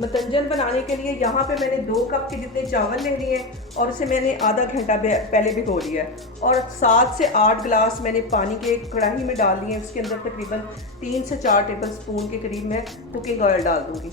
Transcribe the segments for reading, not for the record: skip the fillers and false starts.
मतंजन बनाने के लिए यहाँ पे मैंने 2 कप के जितने चावल ले लिए हैं और उसे मैंने आधा घंटा पहले भिगो लिया है। और 7 से 8 गिलास मैंने पानी के कढ़ाई में डाल लिए हैं। उसके अंदर तकरीबन 3 से 4 टेबल स्पून के करीब मैं कुकिंग ऑयल डाल दूँगी।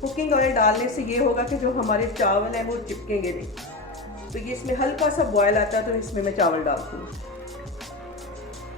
कुकिंग ऑयल डालने से ये होगा कि जो हमारे चावल हैं वो चिपकेंगे नहीं। तो ये इसमें हल्का सा बॉयल आता है तो इसमें मैं चावल डालती हूँ।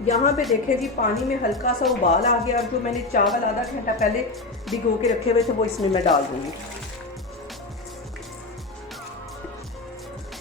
यहाँ पे देखें जी, पानी में हल्का सा उबाल आ गया और जो मैंने चावल आधा घंटा पहले भिगो के रखे हुए थे वो इसमें मैं डाल दूँगी।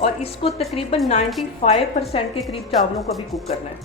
और इसको तकरीबन 95% के करीब चावलों को भी कुक करना है।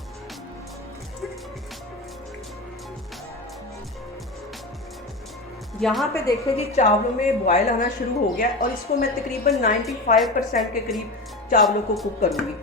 यहाँ पे देखें जी, चावलों में बॉयल आना शुरू हो गया और इसको मैं तकरीबन 95% के करीब चावलों को कुक करूँगी।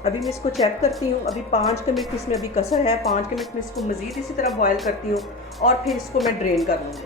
अभी मैं इसको चेक करती हूँ। अभी 5 मिनट इसमें अभी कसर है। 5 मिनट में इसको मज़ीद इसी तरह बॉयल करती हूँ और फिर इसको मैं ड्रेन कर लूँगी।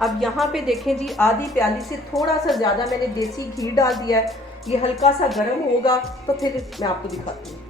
अब यहाँ पे देखें जी, आधी प्याली से थोड़ा सा ज़्यादा मैंने देसी घी डाल दिया है। ये हल्का सा गर्म होगा तो फिर मैं आपको दिखाती हूँ।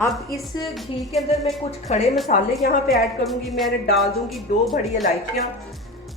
अब इस घी के अंदर मैं कुछ खड़े मसाले यहाँ पे ऐड करूँगी। मैंने डाल दूँगी 2 बड़ी इलायचियाँ,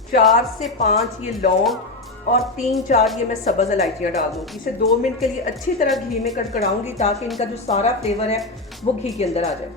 4 से 5 ये लौंग और 3-4 ये मैं सब्ज़ इलायचियाँ डाल दूँगी। इसे 2 मिनट के लिए अच्छी तरह घी में कड़कड़ाऊँगी ताकि इनका जो सारा फ्लेवर है वो घी के अंदर आ जाए।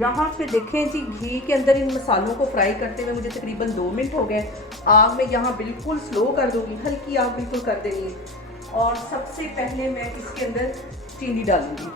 यहाँ पे देखें जी, घी के अंदर इन मसालों को फ्राई करते हुए मुझे तकरीबन 2 मिनट हो गए। आग में यहाँ बिल्कुल स्लो कर दूँगी, हल्की आग बिल्कुल कर देनी है। और सबसे पहले मैं इसके अंदर चीनी डालूँगी।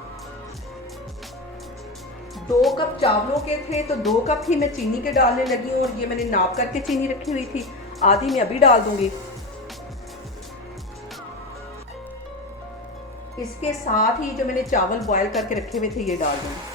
2 कप चावलों के थे तो 2 कप ही मैं चीनी के डालने लगी हूँ। और ये मैंने नाप करके चीनी रखी हुई थी, आधी मैं अभी डाल दूँगी। इसके साथ ही जो मैंने चावल बॉयल करके रखे हुए थे ये डाल दूँगी।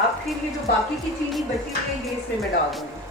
अब फिर ये जो बाकी की चीनी बची हुई है ये इसमें मैं डाल दूँगी।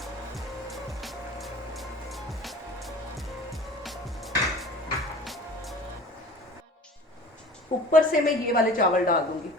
ऊपर से मैं ये वाले चावल डाल दूंगी।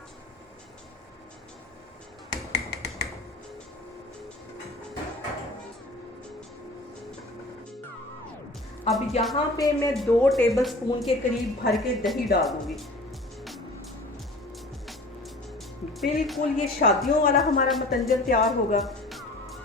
अब यहाँ पे मैं 2 टेबल स्पून के करीब भर के दही डाल दूंगी। बिल्कुल ये शादियों वाला हमारा मतंजन तैयार होगा।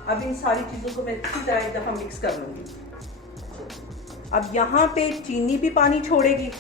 अब इन सारी चीज़ों को मैं अच्छी तरह एक दफ़ा मिक्स कर लूँगी। अब यहाँ पे चीनी भी पानी छोड़ेगी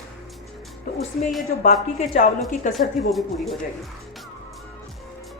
तो उसमें ये जो बाकी के चावलों की कसर थी वो भी पूरी हो जाएगी।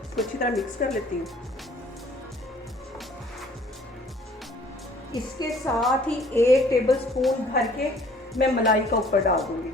इसको अच्छी तरह मिक्स कर लेती हूँ। इसके साथ ही 1 टेबल स्पून भर के मैं मलाई का ऊपर डाल दूँगी।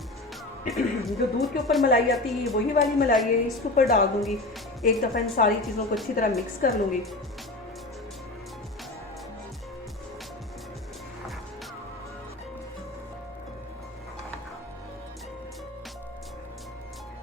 जो दूध के ऊपर मलाई आती है वही वाली मलाई है, इसके ऊपर डाल दूँगी। एक दफ़ा इन सारी चीज़ों को अच्छी तरह मिक्स कर लूँगी।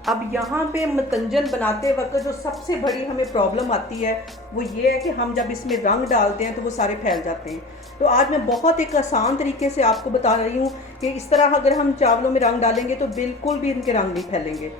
अब यहाँ पे मतंजन बनाते वक्त जो सबसे बड़ी हमें प्रॉब्लम आती है वो ये है कि हम जब इसमें रंग डालते हैं तो वो सारे फैल जाते हैं। तो आज मैं बहुत एक आसान तरीके से आपको बता रही हूँ कि इस तरह अगर हम चावलों में रंग डालेंगे तो बिल्कुल भी इनके रंग नहीं फैलेंगे।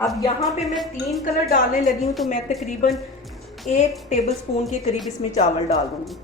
अब यहाँ पे मैं 3 कलर डालने लगी हूँ तो मैं तकरीबन 1 टेबल स्पून के करीब इसमें चावल डाल दूँगी।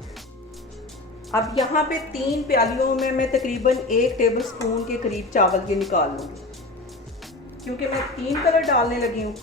अब यहाँ पे 3 प्यालियों में मैं तकरीबन 1 टेबल स्पून के करीब चावल के निकाल लूँगी क्योंकि मैं 3 कलर डालने लगी हूँ।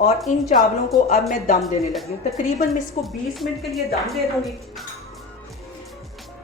और इन चावलों को अब मैं दम देने लगी हूँ। तकरीबन मैं इसको 20 मिनट के लिए दम दे दूँगी।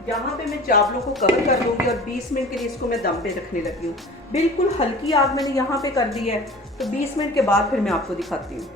यहाँ पे मैं चावलों को कवर कर दूँगी और 20 मिनट के लिए इसको मैं दम पे रखने लगी हूँ। बिल्कुल हल्की आग मैंने यहाँ पे कर दी है। तो 20 मिनट के बाद फिर मैं आपको दिखाती हूँ।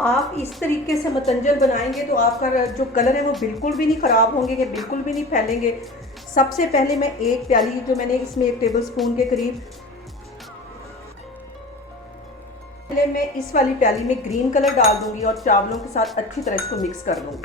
आप इस तरीके से मतंजन बनाएंगे तो आपका जो कलर है वो बिल्कुल भी नहीं ख़राब होंगे, बिल्कुल भी नहीं फैलेंगे। सबसे पहले मैं 1 प्याली जो मैंने इसमें 1 टेबल स्पून के करीब, पहले मैं इस वाली प्याली में ग्रीन कलर डाल दूंगी और चावलों के साथ अच्छी तरह इसको मिक्स कर लूँगी।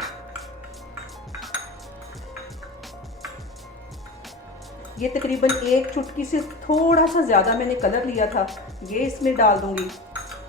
ये तकरीबन 1 चुटकी से थोड़ा सा ज़्यादा मैंने कलर लिया था, ये इसमें डाल दूंगी।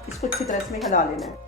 इसको अच्छी तरह इसमें हिला लेना है।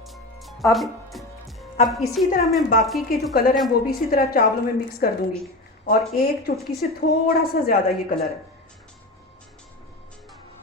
अब इसी तरह मैं बाकी के जो कलर हैं वो भी इसी तरह चावलों में मिक्स कर दूंगी। और 1 चुटकी से थोड़ा सा ज़्यादा ये कलर है,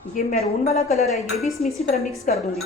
ये मैरून वाला कलर है, ये भी इसमें इसी तरह मिक्स कर दूंगी।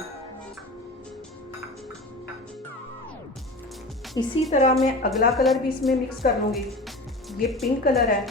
इसी तरह मैं अगला कलर भी इसमें मिक्स कर लूँगी। ये पिंक कलर है,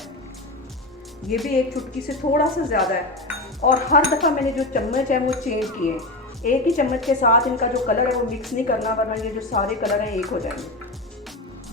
ये भी एक चुटकी से थोड़ा सा ज़्यादा है। और हर दफ़ा मैंने जो चम्मच है वो चेंज किए हैं, एक ही चम्मच के साथ इनका जो कलर है वो मिक्स नहीं करना, वरना ये जो सारे कलर हैं एक हो जाएंगे।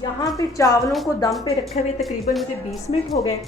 यहाँ पे चावलों को दम पे रखे हुए तकरीबन मुझे 20 मिनट हो गए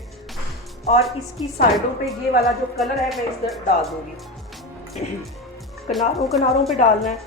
और इसकी साइडों पे ये वाला जो कलर है मैं इस डाल दूँगी। किनारों पे डालना है।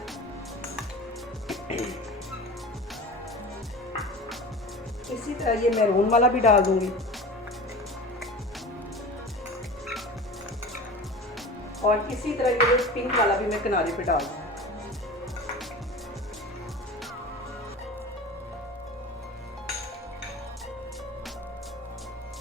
इसी तरह ये मैरून वाला भी डाल दूँगी और इसी तरह ये पिंक वाला भी मैं किनारे पे डाल दूँगी।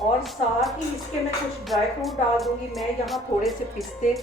और साथ ही इसके मैं कुछ ड्राई फ्रूट डाल दूँगी। मैं यहाँ थोड़े से पिस्ते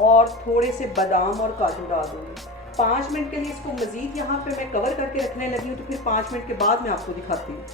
और थोड़े से बादाम और काजू डाल दूँगी। 5 मिनट के लिए इसको मज़ीद यहाँ पे मैं कवर करके रखने लगी हूँ, तो फिर 5 मिनट के बाद मैं आपको दिखाती हूँ।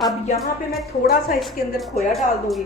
अब यहाँ पे मैं थोड़ा सा इसके अंदर खोया डाल दूँगी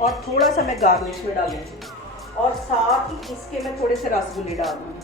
और थोड़ा सा मैं गार्निश में डालूँगी और साथ ही इसके मैं थोड़े से रसगुल्ले डाल दूँगी।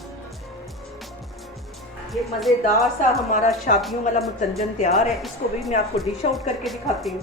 ये मज़ेदार सा हमारा शादियों वाला मुतंजन तैयार है। इसको भी मैं आपको डिश आउट करके दिखाती हूँ।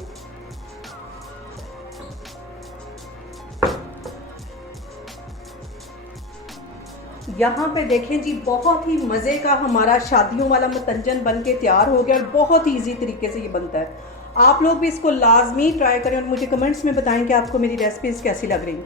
यहाँ पे देखें जी, बहुत ही मज़े का हमारा शादियों वाला मुतंजन बन के तैयार हो गया और बहुत ही ईजी तरीके से ये बनता है। आप लोग भी इसको लाजमी ट्राई करें और मुझे कमेंट्स में बताएं कि आपको मेरी रेसिपीज़ कैसी लग रही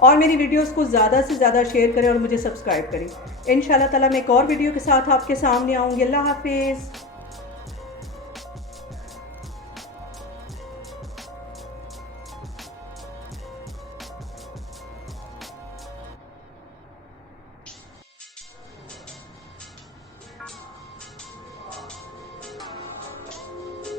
और मेरी वीडियोस को ज़्यादा से ज़्यादा शेयर करें और मुझे सब्सक्राइब करें। इंशाल्लाह ताला मैं एक और वीडियो के साथ आपके सामने आऊँगी। अल्लाह हाफिज़।